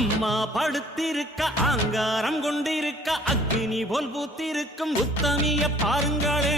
அம்மா படுத்திருக்க ஆங்காரம் கொண்டிருக்க அக்னி போல் பூத்திருக்கும் உத்தமிய பாருங்களே.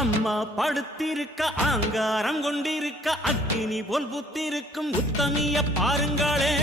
அம்மா படுத்திருக்க ஆங்காரம் கொண்டிருக்க அக்னி போல் பூத்திருக்கும் உத்தமிய பாருங்களே.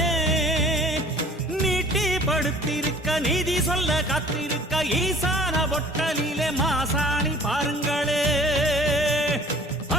நீட்டி படுத்திருக்க நீதி சொல்ல காத்திருக்க ஈசான பொட்டலிலே மாசாணி பாருங்களே.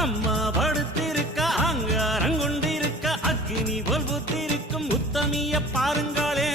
அம்மா படுத்திருக்க ஆங்காரம் கொண்டிருக்க அக்னி போல் பூத்திருக்கும் உத்தமிய பாருங்களே.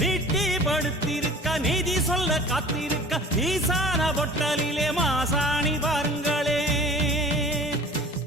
நீட்டி படுத்திருக்க நீதி சொல்ல காத்திருக்க ஈசான பொட்டலிலே மாசாணி பாருங்களே.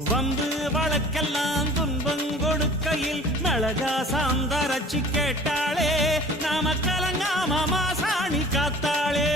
வம்பு வழக்கெல்லாம் துன்பம் கொடுக்கையில் மிளகா சாந்தரச்சி கேட்டாளே. நாம கலங்காம மாசாணி காத்தாளே.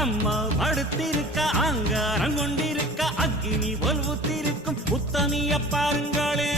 அம்மா படுத்திருக்க ஆங்காரம் கொண்டிருக்க அக்னி போல் ஊத்திருக்கும் உத்தமிய பாருங்களே.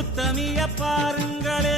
உத்தமிய பாருங்களே.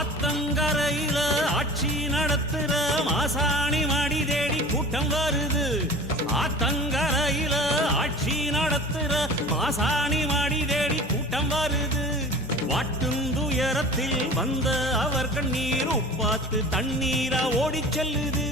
ஆத்தங்கரையில ஆட்சி நடத்துற மாசாணி மடி தேடி கூட்டம் வருது. ஆத்தங்கரையில ஆட்சி நடத்துற மாசாணி மடி தேடி கூட்டம் வருது. வாட்டும் துயரத்தில் வந்த அவர் கண்ணீர் உப்பாத்து தண்ணீரா ஓடி செல்லுது.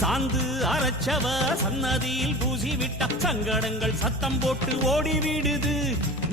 சாந்து அரைச்சவ சன்னதியில் பூசி விட்ட சங்கடங்கள் சத்தம் போட்டு ஓடிவிடுது.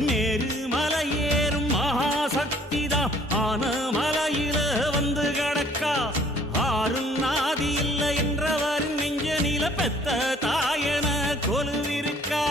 நேரு மலையேறும் மகாசக்திதான் ஆன மலையில வந்து கிடக்கா. ஆறும் நாதி இல்லை என்றவர் நெஞ்ச நில பெத்த தாயன கொலுவிருக்கா.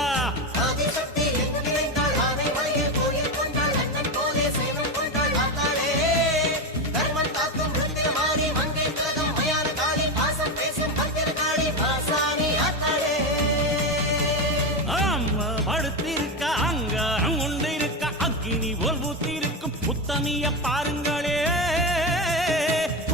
படுத்திருக்க அங்காரம் கொண்டிருக்க அக்னி போல் பூத்திருக்கும் உத்தமிய பாருங்களே.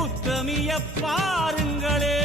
உத்தமிய பாருங்களே.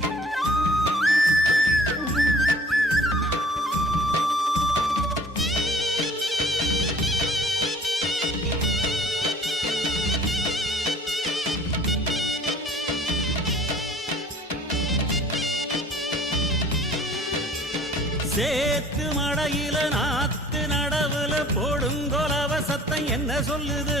சேத்து மடையில நாத்து நடவுல போடுங்கொலவ சத்தம் என்ன சொல்லுது.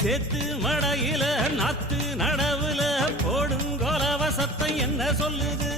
சேத்து மடையில நாத்து நடவுல போடுங்கொலவ சத்தம் என்ன சொல்லுது.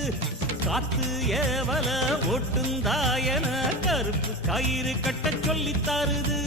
காத்து ஏவல ஒட்டுந்தாயன கருப்பு கயிறு கட்ட சொல்லி தருது.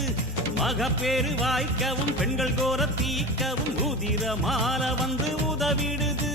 மகப்பேறு வாய்க்கவும் பெண்கள் கோர தீக்கவும் உதிர மாலை வந்து உதவிடுது.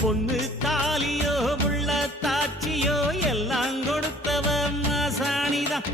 பொண்ணு தாலியோ உள்ள தாட்சியோ எல்லாம் கொடுத்தவ மாசாணிதான்.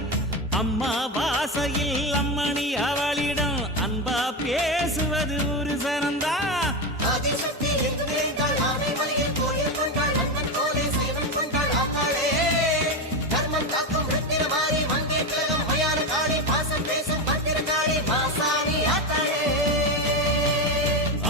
அம்மா வாசையில் அம்மணி அவளிடம் அன்பா பேசுவது ஒரு சனந்தா.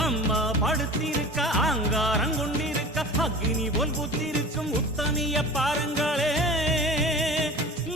அம்மா படுத்திருக்க ஆங்காரம் கொண்டிருக்க அக்னி போல் புத்திருக்கும் உத்தமிய பாருங்களே.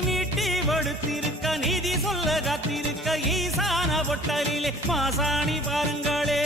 நீட்டி படுத்திருக்க நீதி சொல்ல காத்திருக்க ஈசான பொட்டலிலே மாசாணி பாருங்களே.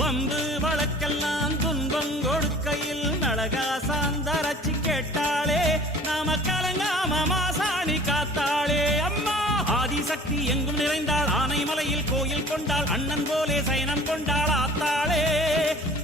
வம்பு வழக்கெல்லாம் துன்பம் கொடுக்கையில் மிளகா சாந்தரச்சி கேட்டாளே. நாம கலங்காம மாசாணி காத்தாளே. அம்மா ஆதிசக்தி எங்கும் நிறைந்தாள். ஆனைமலையில் கோயில் கொண்டாள். அண்ணன் போலே சயனம் கொண்டாள் ஆத்தாளே.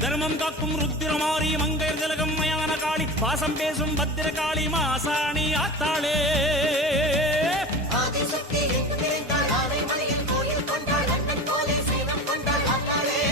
தர்மம் காக்கும் ருத்திரமாரி மங்கையர் திலகம் மயான காளி பாசம் பேசும் பத்திரகாளி மாசாணி ஆத்தாளே. ஆதிசக்தி எங்கும் நிறைந்தாள். ஆனைமலையில் கோயில் கொண்டாள். அண்ணன் போலே சயனம் கொண்டாள் ஆத்தாளே.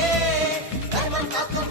தர்மம் காக்கும்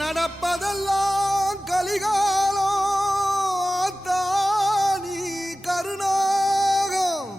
நடப்பதெல்லாம் கலிகாலம் தானி கருணாகம்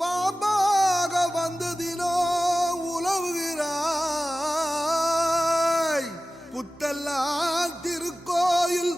பாம்பாக வந்ததினோ உலவுகிறாய் புத்தெல்லாம் திருக்கோயில்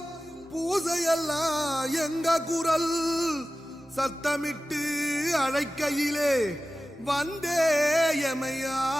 பூசையெல்லாம் எங்க குரல் சத்தமிட்டு அழைக்கையிலே வந்தே எமையாதரிப்பாய்.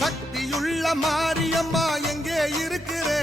சக்தியுள்ள மாரியம்மா எங்கே இருக்கிறே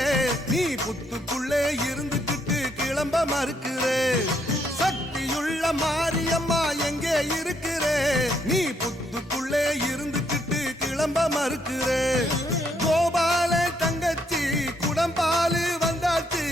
நீ புத்துக்குள்ளே இருந்துக்கிட்டு கிளம்ப மறுக்கிறே. சக்தியுள்ள மாரியம்மா எங்கே இருக்கிறே நீ புத்துக்குள்ளே இருந்துக்கிட்டு கிளம்ப மறுக்கிறே. கோபால தங்கச்சி குடம்பாலு வந்தாச்சு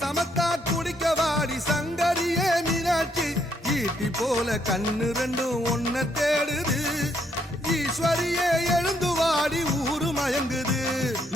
சமத்தா குடிக்க வாடி சங்கரியே மீனாட்சி ஈட்டி போல கண்ணு ரெண்டும் ஒன்ன தேடுது ஈஸ்வரியே எழுந்து வாடி ஊரு மயங்குது.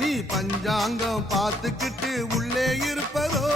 நீ பஞ்சாங்கம் பார்த்துக்கிட்டு உள்ளே இருப்பதோ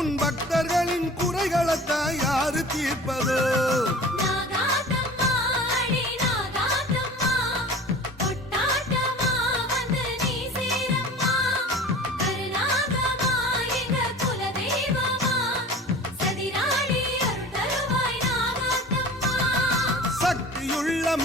உன் பக்தர்களின் குறைகளைத்தான் யாரு தீர்ப்பதோ.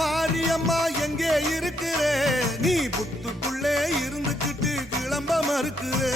மாரியம்மா எங்கே இருக்கிறே நீ புத்துக்குள்ளே இருந்துக்கிட்டு கிளம்ப மறுக்கிறே.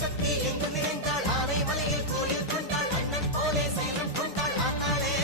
சக்தி எங்கு நிறைந்தாள் ஆனை மலையில் கோயில் கொண்டாள் அண்ணன் போலே சைலம் கொண்டாள் ஆத்தாளே.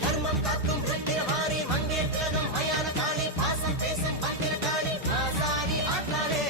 தர்மம் காக்கும் ருத்திரவாரி மங்கே திலகம் மயான காளி பாசம் பேசும் பத்திர காளி நாசாரி ஆத்தாளே.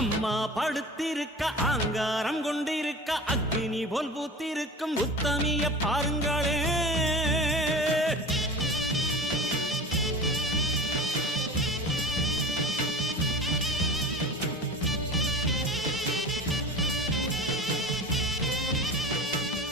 அம்மா படுத்திருக்க ஆங்காரம் கொண்டிருக்க அக்னி போல் பூத்திருக்கும் உத்தமிய பாருங்களே.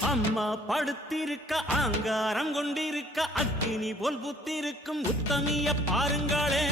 அம்மா படுத்திருக்க ஆங்காரம் கொண்டிருக்க அக்னி போல் புத்திருக்கும் உத்தமிய பாருங்களே.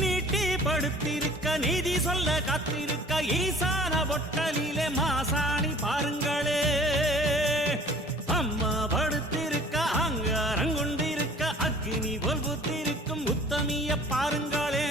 நீட்டி படுத்திருக்க நீதி சொல்ல காத்திருக்க ஈசான பொட்டலிலே மாசாணி பாருங்களே. அம்மா படுத்திருக்க ஆங்காரம் கொண்டிருக்க அக்னி போல் புத்திருக்கும் உத்தமிய பாருங்களே.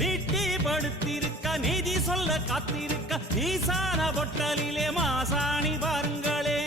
நீட்டி படுத்திருக்க நீதி சொல்ல காத்திருக்க ஈசான பொட்டலிலே மாசாணி பாருங்களே.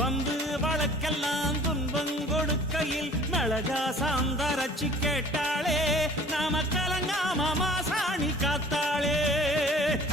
வந்து வழக்கெல்லாம் துன்பம் கொடுக்கையில் மிளகா சாந்தரச்சி கேட்டாளே நாம கலங்காம மாசாணி காத்தாளே.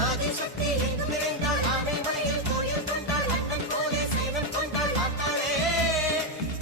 ஆதிசக்தி எங்கு நிறைந்தாள் ஆனை மலையில் கோயில் கொண்டாள் அண்ணன் போலே சைலம் கொண்டாள் ஆத்தாளே.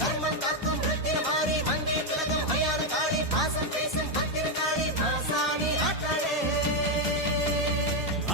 தர்மம் காக்கும் ருத்திரமாரி மங்கே திலகம் மயான காளி பாசம் பேசும் பத்திர காளி நாசாரி ஆத்தாளே.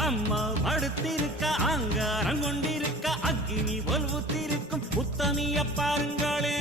அம்மா படுத்திருக்க ஆங்காரம் கொண்டிருக்க அக்னி போல் புத்திருக்கும் உத்தமிய பாருங்களே.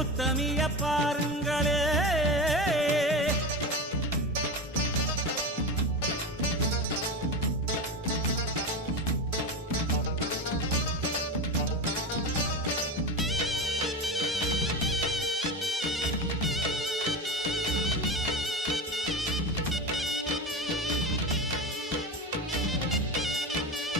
உத்தமிய பாருங்களே.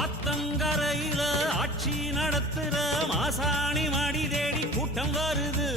ஆத்தங்கரையில ஆட்சி நடத்துற மாசாணி மடி தேடி கூட்டம் வருது.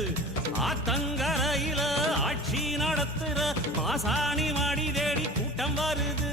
ஆத்தங்கரையில ஆட்சி நடத்துற மாசாணி மடி தேடி கூட்டம் வருது.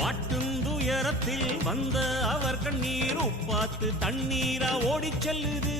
வாட்டும் துயரத்தில் வந்த அவர் கண்ணீர் உப்பாத்து தண்ணீரா ஓடிச் செல்லுது.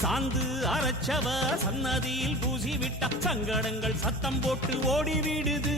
சாந்து அரைச்சவ சன்னதியில் பூசிவிட்ட சங்கடங்கள் சத்தம் போட்டு ஓடிவிடுது.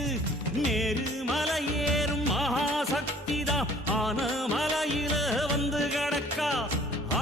நேரு மலையேறும் மகாசக்திதான் ஆன மலையில வந்து கிடக்கா.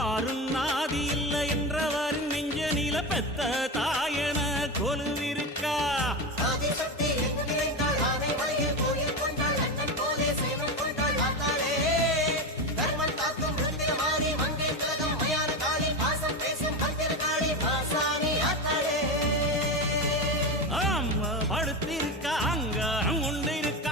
ஆறும் நாதி இல்லை என்றவரின் நெஞ்ச நில பெத்த தாயன கொலுவிருக்கா. ஆதிசக்தி எங்கு நிறைந்தாள் ஆனை மலை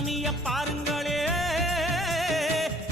உத்தமிய பாருங்களே,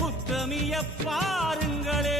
உத்தமிய பாருங்களே.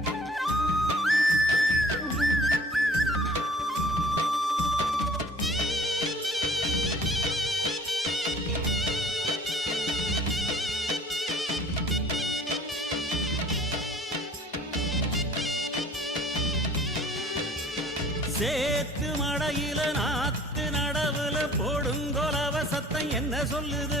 சேத்து மடையில நாத்து நடவுல போடுங்கொலவ சத்தம் என்ன சொல்லுது?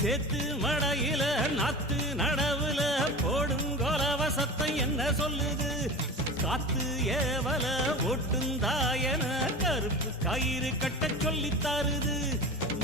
சேத்து மடையில நாத்து நடவுல போடுங்கொலவ சத்தம் என்ன சொல்லுது? காத்து ஏவல ஒட்டுந்தாயன கருப்பு கயிறு கட்ட சொல்லி தருது.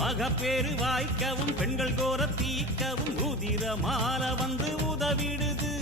மகப்பேறு வாய்க்கவும் பெண்கள் கோர தீக்கவும் உதிர மாலை வந்து உதவிடுது.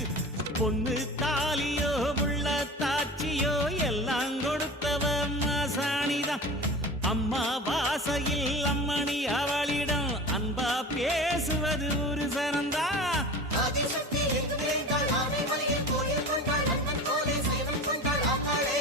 பொண்ணு தாலியோ உள்ள தாட்சியோ எல்லாம் கொடுத்தவ மாசாணிதான். அம்மா வாசையில் அம்மணி அவளிடம் அன்பா பேசுவது ஒரு சனந்தா. ஆதிசக்தி எங்கும் நிறைந்தாள், ஆனைமலையில் கோயில் கொண்டாள், அண்ணன் போலே சைவம் கொண்டாள் ஆத்தாளே.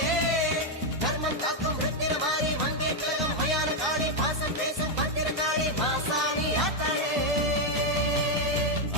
தர்மம் காக்கும் ருத்திரமாரி, மங்கே திலகம் மயான காளி, பாசம் பேசும் பத்திரகாளி, மாசாணி ஆத்தாளே.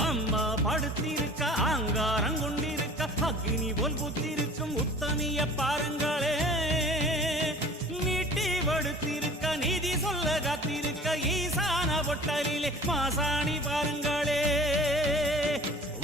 அம்மா படுத்திருக்க ஆங்காரம் கொண்டிருக்க அக்னி போல் புத்திருக்கும் உத்தமிய பாருங்களே. நீட்டி படுத்திருக்க நீதி சொல்ல காத்திருக்க ஈசான பொட்டலிலே மாசாணி பாருங்களே.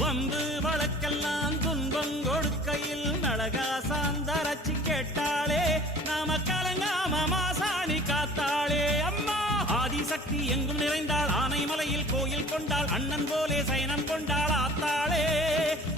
வம்பு வழக்கெல்லாம் துன்பம் கொடுக்கையில் நலகா சாந்தரச்சி கேட்டாளே. நாம கலங்காம மாசாணி காத்தாளே. அம்மா ஆதிசக்தி எங்கும் நிறைந்தாள், ஆனைமலையில் கோயில் கொண்டாள், அண்ணன் போலே சயனம் கொண்டாள் ஆத்தாளே.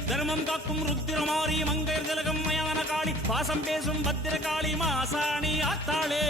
தர்மம் காக்கும் ருத்திரமாரி, மங்கையர் திலகம் மயான காளி, பாசம் பேசும் பத்திரகாளி, மாசாணி ஆத்தாளே.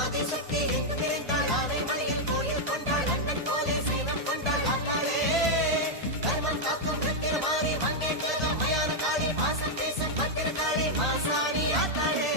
ஆதிசக்தி எங்கும் நிறைந்தாள், ஆனைமலையில் கோயில் கொண்டாள், அண்ணன் போலே சைவம் கொண்டாள் ஆத்தாளே. தர்மம் காக்கும் ருத்திரமாரி, மங்கே திலகம் மயான காளி, பாசம் பேசும் பத்திரகாளி, மாசாணி ஆத்தாளே.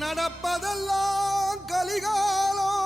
நடப்பதெல்லாம் கலிகாலம்,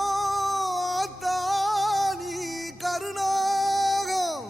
தானி கருணாகம்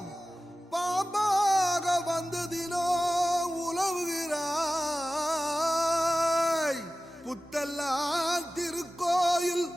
பாம்பாக வந்து தினம் உலவுகிறாய். புத்தெல்லாம் திருக்கோயில்,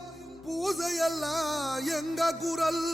பூசையெல்லாம் எங்க குரல்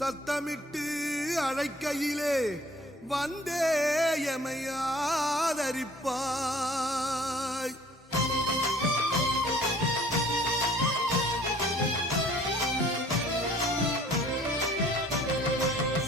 சத்தமிட்டு அழைக்கையிலே வந்தே எமையாதரிப்பாய்.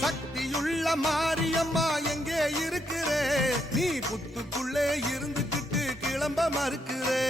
சக்தியுள்ள மாரியம்மா எங்கே இருக்கிறே? நீ புத்துக்குள்ளே இருந்துகிட்டு கிளம்ப மறுக்கிறே.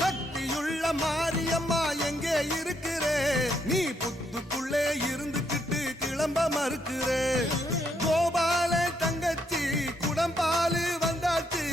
சக்தியுள்ள மாரியம்மா எங்கே இருக்கிறே? நீ புத்துக்குள்ளே இருந்துகிட்டு கிளம்ப மறுக்கிறே. கோபால தங்கச்சி குடம்பாலு வந்தாச்சு,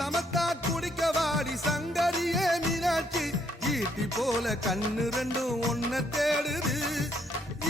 சமத்தா குடிக்க வாடி சங்கரியே மீனாட்சி. ஈட்டி போல கண்ணு ரெண்டும் ஒன்ன தேடுது,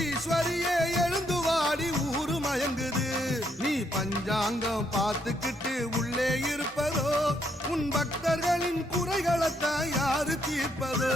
ஈஸ்வரியே எழுந்து வாடி ஊரு மயங்குது. நீ பஞ்சாங்கம் பார்த்துக்கிட்டு உள்ளே இருப்பதோ, உன் பக்தர்களின் குறைகளைத்தான் யாரு தீர்ப்பதோ?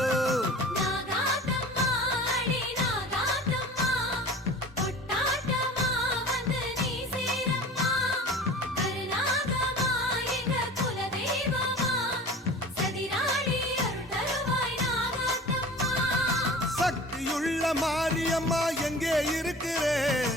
சக்தியுள்ள மாரியம்மா எங்கே இருக்கிறே?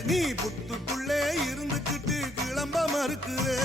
நீ புத்துக்குள்ளே இருந்துகிட்டு கிளம்ப மறுக்கிறே.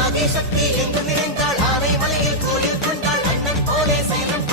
ஆதிசக்தி எங்கும் நிறைந்தாள், ஆனைமலையில் கோயில் கொண்டாள், அண்ணன் போலே சைவம்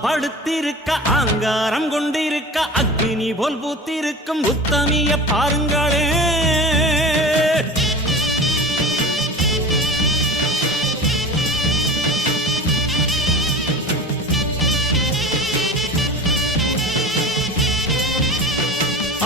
படுத்திருக்க ஆங்காரம் கொண்டிருக்க அக்னி போல் பூத்திருக்கும் உத்தமிய பாருங்களே.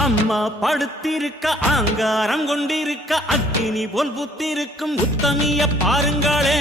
அம்மா படுத்திருக்க ஆங்காரம் கொண்டிருக்க அக்னி போல் புத்திருக்கும் உத்தமிய பாருங்களே.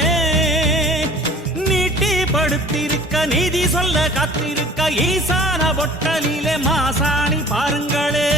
நீட்டி படுத்திருக்க நீதி சொல்ல காத்திருக்க ஈசான பொட்டலிலே மாசாணி பாருங்களே.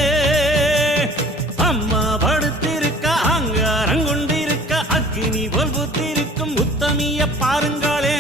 அம்மா படுத்திருக்க ஆங்காரம் கொண்டிருக்க அக்னி போல் புத்திருக்கும் உத்தமிய பாருங்களே.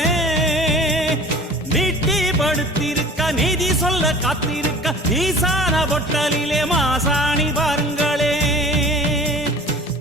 நீட்டி படுத்திருக்க நீதி சொல்ல காத்திருக்க ஈசான பொட்டலிலே மாசாணி பாருங்களே.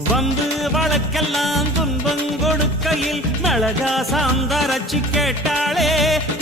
வம்பு வழக்கெல்லாம் துன்பம் கொடுக்கையில் மிளகா சாந்தரச்சி கேட்டாளே.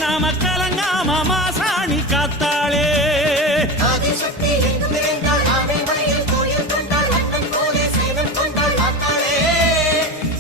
நாம கலங்காம மாசாணி காத்தாளே. ஆதிசக்தி எங்கும் நிறைந்தாள் ஆனை மலையில் கோயில் கொண்டாள் அண்ணன் போலே சேவம் கொண்டாள் ஆத்தாளே.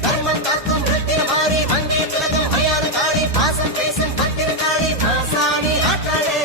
தர்மம் காக்கும் ரத்தினமாரி மங்கே திலகம் மயான காளி பாசம் பேசும் பத்திரகாளி மாசாணி ஆத்தாளே.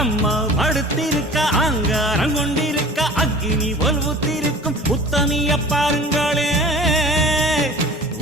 அம்மா படுத்திருக்க ஆங்காரம் கொண்டிருக்க அக்னி போல் புத்திருக்கும் உத்தமிய பாருங்களே.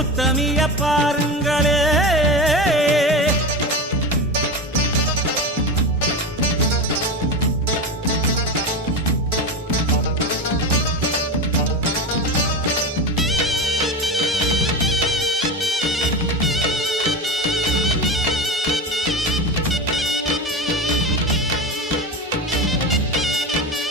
உத்தமிய பாருங்களே.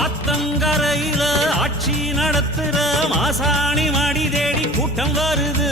ஆத்தங்கரையில ஆட்சி நடத்துற மாசாணி மடி தேடி கூட்டம் வருது.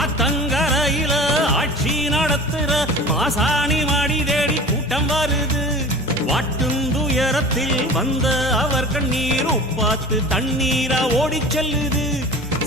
ஆத்தங்கரையில ஆட்சி நடத்துற மாசாணி மடி தேடி கூட்டம் வருது. வாட்டுந்துயரத்தில் வந்த அவர் கண்ணீர் உப்பாத்து தண்ணீரா ஓடிச் செல்லுது.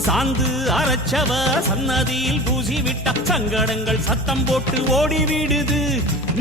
சாந்து அரைச்சவ சன்னதியில் பூசி விட்ட சங்கடங்கள் சத்தம் போட்டு ஓடிவிடுது.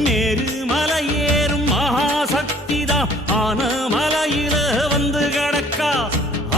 மேரு மலையேறும் மகாசக்திதான் ஆன மலையில வந்து கிடக்கா.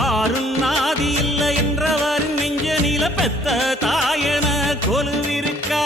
ஆறும் நாதி இல்லை என்றவரின் நெஞ்ச நில பெத்த தாயன கொலுவிருக்கா.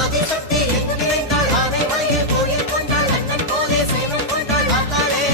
ஆதிசக்தி எங்கும் நிறைந்தாள் ஆனை மலையில் கோயில் கொண்டாள் அண்ணன் போலே சேவம் கொண்டாள் ஆத்தாளே.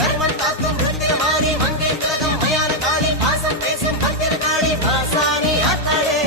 தர்மம் காக்கும் ரத்தினமாரி மங்கே திலகம் மயான காளி பாசம் பேசும் பத்திரகாளி மாசாணி ஆத்தாளே.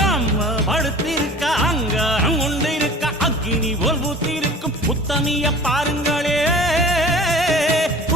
அம்மா படுத்திருக்க அங்காரம் கொண்டிருக்க அக்னி போல் பூத்திருக்கும் உத்தமிய பாருங்களே.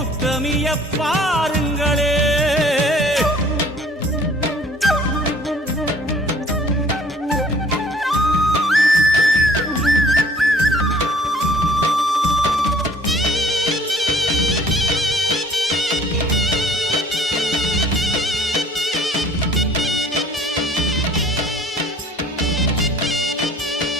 உத்தமிய பாருங்களே.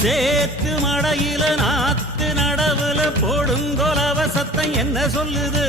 சேத்து மடையில நாத்து நடவுல போடுங்கொலவ சத்தம் என்ன சொல்லுது.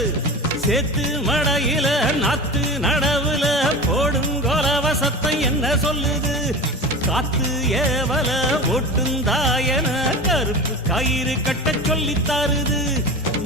சேத்து மடையில நாத்து நடவுல போடுங்கொலவ சத்தம் என்ன சொல்லுது. காத்து ஏவல ஒட்டுந்தாயன கருப்பு கயிறு கட்ட சொல்லித் தருது.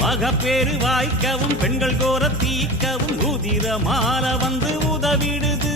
மகப்பேறு வாய்க்கவும் பெண்கள் கோர தீக்கவும் உதிர மால வந்து உதவிடுது.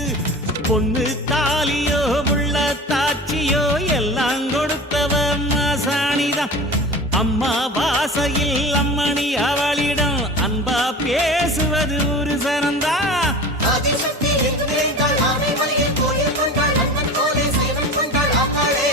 பொண்ணு தாலியோ உள்ள தாட்சியோ எல்லாம் கொடுத்தவ மாசாணிதான். அம்மா வாசையில் அம்மணி அவளிடம் அன்பா பேசுவது ஒரு சனந்தா. ஆதிசக்தி எங்கும் நிறைந்தாள் ஆனை மலையில் கோயில் கொண்டாள் அண்ணன் போலே சேவம் கொண்டாள் ஆத்தாளே.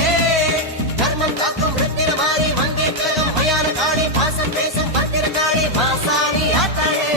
தர்மம் காக்கும் ரத்தினமாரி மங்கே திலகம் மயான காளி பாசம் பேசும் பத்திரகாளி மாசாணி ஆத்தாளே.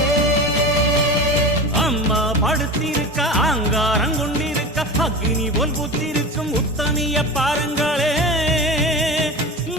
அம்மா படுத்திருக்க ஆங்காரம் கொண்டிருக்க அக்னி போல் புத்திருக்கும் உத்தமிய பாருங்களே.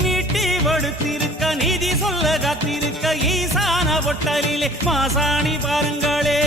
நீட்டி படுத்திருக்க நீதி சொல்ல காத்திருக்க ஈசான பொட்டலிலே மாசாணி பாருங்களே.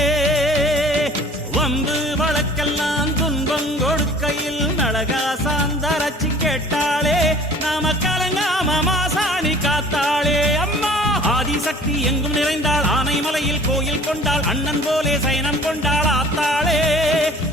வம்பு வழக்கெல்லாம் துன்பம் கொடுக்கையில் மிளகா சாந்தரச்சி கேட்டாளே. நாம கலங்காம மாசாணி காத்தாளே. அம்மா ஆதிசக்தி எங்கும் நிறைந்தாள் ஆனை மலையில் கோயில் கொண்டாள் அண்ணன் போலே சயனம் கொண்டாள் ஆத்தாளே.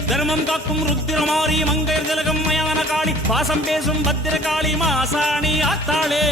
தர்மம் காக்கும் ருத்திரமாரி மங்கையர் திலகம் மயான காளி பாசம் பேசும் பத்திரகாளி மாசாணி ஆத்தாளே.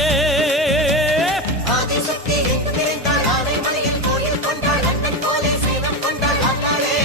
ஆதிசக்தி எங்கும் நிறைந்தாள் ஆனை மலையில் கோயில் கொண்டாள் அண்ணன் போலே சேவம் கொண்டாள் ஆத்தாளே.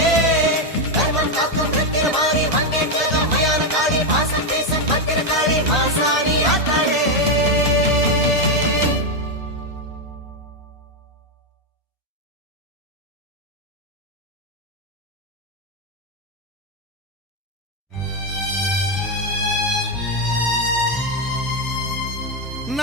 தர்மம் காக்கும் ரத்தினமாரி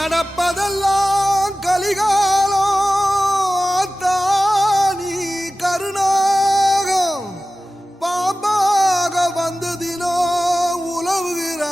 நடப்பதெல்லாம் கலிகாலம் தானி கருணாகம் பாம்பாக வந்து தினம் உலவுகிறாய்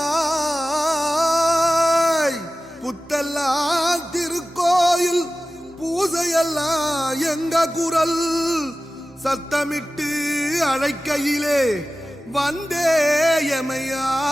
புத்தெல்லாம் திருக்கோயில் பூசையெல்லாம் எங்க குரல் சத்தமிட்டு அழைக்கையிலே வந்தே எமையாதரிப்பாய்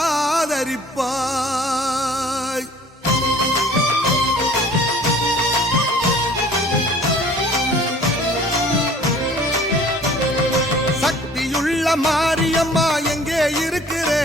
சக்தியுள்ள மாரியம்மா எங்கே இருக்கிறே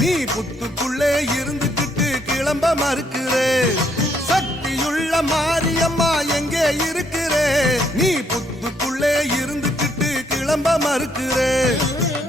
நீ புத்துக்குள்ளே இருந்துகிட்டு கிளம்ப மறுக்கிறே சக்தியுள்ள மாரியம்மா எங்கே இருக்கிறே நீ புத்துக்குள்ளே இருந்துகிட்டு கிளம்ப மறுக்கிறே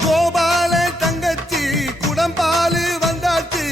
கோபால தங்கச்சி குடம்பாலு வந்தாச்சு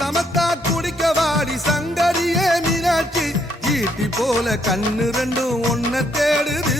சமத்தா குடிக்க வாடி சங்கரியே மீனாட்சி ஈட்டி போல கண்ணு ரெண்டும் ஒன்ன தேடுது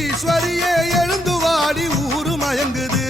ஈஸ்வரியே எழுந்து வாடி ஊரு மயங்குது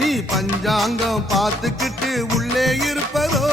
நீ பஞ்சாங்கம் பார்த்துக்கிட்டு உள்ளே இருப்பதோ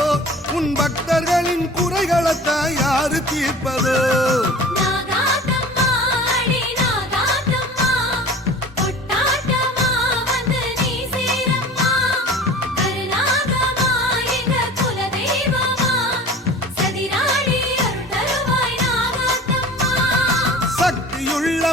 உன் பக்தர்களின் குறைகளைத்தான் யாரு தீர்ப்பதோ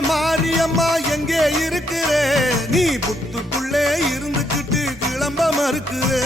மாரியம்மா எங்கே இருக்கிறே நீ புத்துக்குள்ளே இருந்துகிட்டு கிளம்ப மறுக்கிறே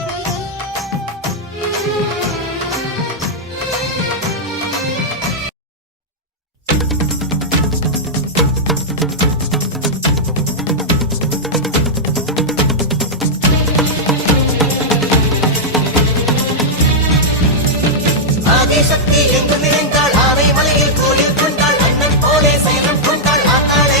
சக்தி எங்கும் நிறைந்தாள் ஆவை மலையில் கோயில் கொண்டாள் அண்ணன் போலே சைனம் கொண்டாள் ஆத்தாளே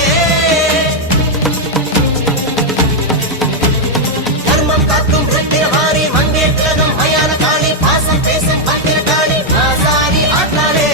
தர்மம் காக்கும் ருத்திரமாரி மங்கே திலகம் மயான காளி பாசம் பேசும் பத்திர காளி மாசாணி ஆத்தாளே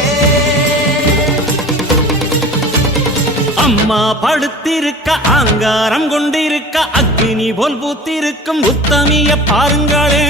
அம்மா படுத்திருக்க ஆங்காரம் கொண்டிருக்க அக்னி போல் பூத்திருக்கும் உத்தமிய பாருங்களே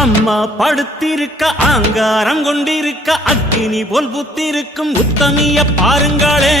அம்மா படுத்திருக்க ஆங்காரம் கொண்டிருக்க அக்னி போல் புத்திருக்கும் உத்தமிய பாருங்களே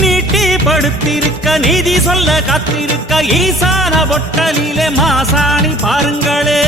நீட்டி படுத்திருக்க நீதி சொல்ல காத்திருக்க ஈசான பொட்டலிலே மாசாணி பாருங்களே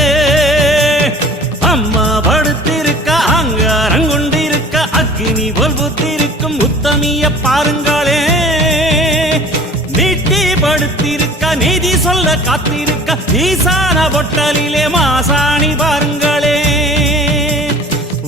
அம்மா படுத்திருக்க ஆங்காரம் கொண்டிருக்க அக்னி போல் புத்திருக்கும் உத்தமிய பாருங்களே நீட்டி படுத்திருக்க நீதி சொல்ல காத்திருக்க ஈசான பொட்டலிலே மாசாணி பாருங்களே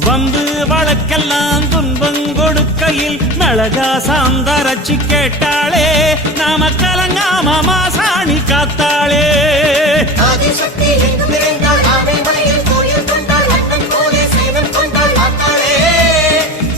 வம்பு வழக்கெல்லாம் துன்பம் கொடுக்கையில் மிளகா சாந்தரச்சி கேட்டாளே நாம கலங்காம மாசாணி காத்தாளே ஆதிசக்தி எங்கும் நிறைந்தாள் ஆவை மலையில் கோயில் கொண்டாள் அண்ணன் போலே சேவம் கொண்டாள் ஆத்தாளே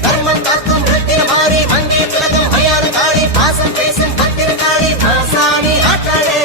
தர்மம் காக்கும் ருத்திரமாரி மங்கே திலகம் மயான காளி பாசம் பேசும் பத்திர காளி மாசாணி ஆத்தாளே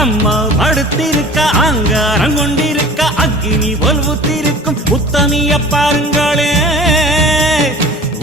அம்மா படுத்திருக்க அங்காரம் கொண்டிருக்க அக்னி போல் புத்திருக்கும் உத்தமிய பாருங்களே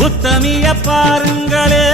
உத்தமிய பாருங்களே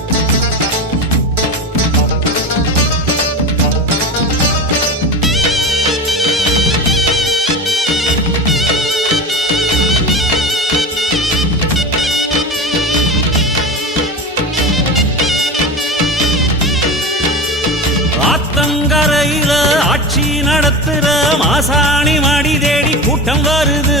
ஆத்தங்கரையில ஆட்சி நடத்துற மாசாணி மடி தேடி கூட்டம் வருது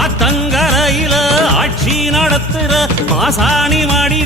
ஆத்தங்கரையில ஆட்சி நடத்துற மாசாணி மடி